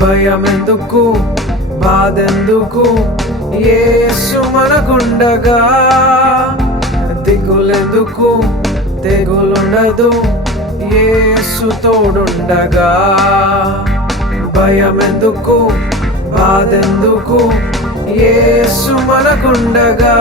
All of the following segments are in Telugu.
భయమెందుకు బాధెందుకు యేసు మనకుండగా, దిగులెందుకు తెగులుండదు యేసు తోడుండగా. భయమెందుకు బాధెందుకు యేసు మనకుండగా,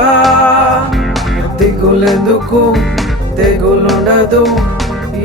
దిగులెందుకు తెగులుండదు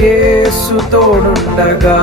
యేసు తోడుండగా.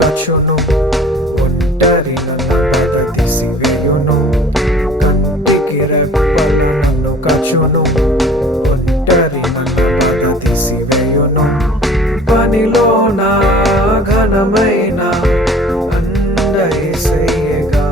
కచును ఒంటరి నన్ను బాధ తీసివేయును, కంటికి రెప్పల నన్ను కచును ఒంటరి నన్ను బాధ తీసివేయును. పనిలోన ఘనమైన అండ యేసయ్యగా,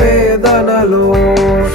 వేదనలో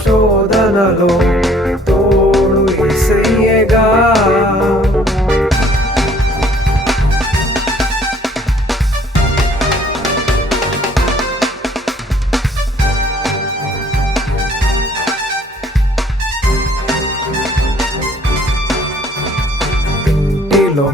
శోధనలో తోడు యేసయ్యగా.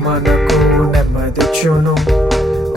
మనకు నెమ్మదిచ్చును,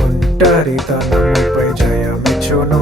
ఒంటరితనముపై జయమిచ్చును.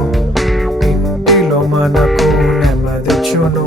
ఇంటిలో మనకు నెమ్మదిచ్చును,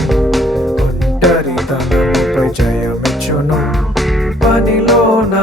ఒంటరితనముపై జయమిచ్చును. పనిలోన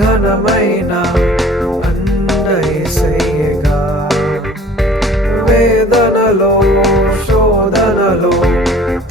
ఘనమైన అండ యేసయ్యగా, వేదనలో శోధనలో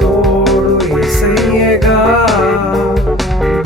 తోడు యేసయ్యగా.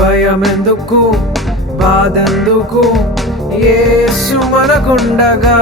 భయమెందుకు బాధెందుకు యేసు మనకుండగా,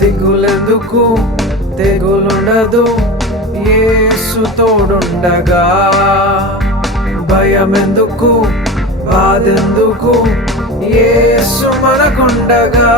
దిగులెందుకు తెగులుండదు యేసు తోడుండగా. భయమెందుకు బాధెందుకు యేసు మనకుండగా,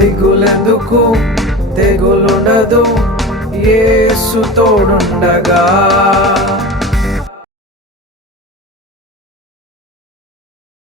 దిగులెందుకు తెగులుండదు యేసు తోడుండగా.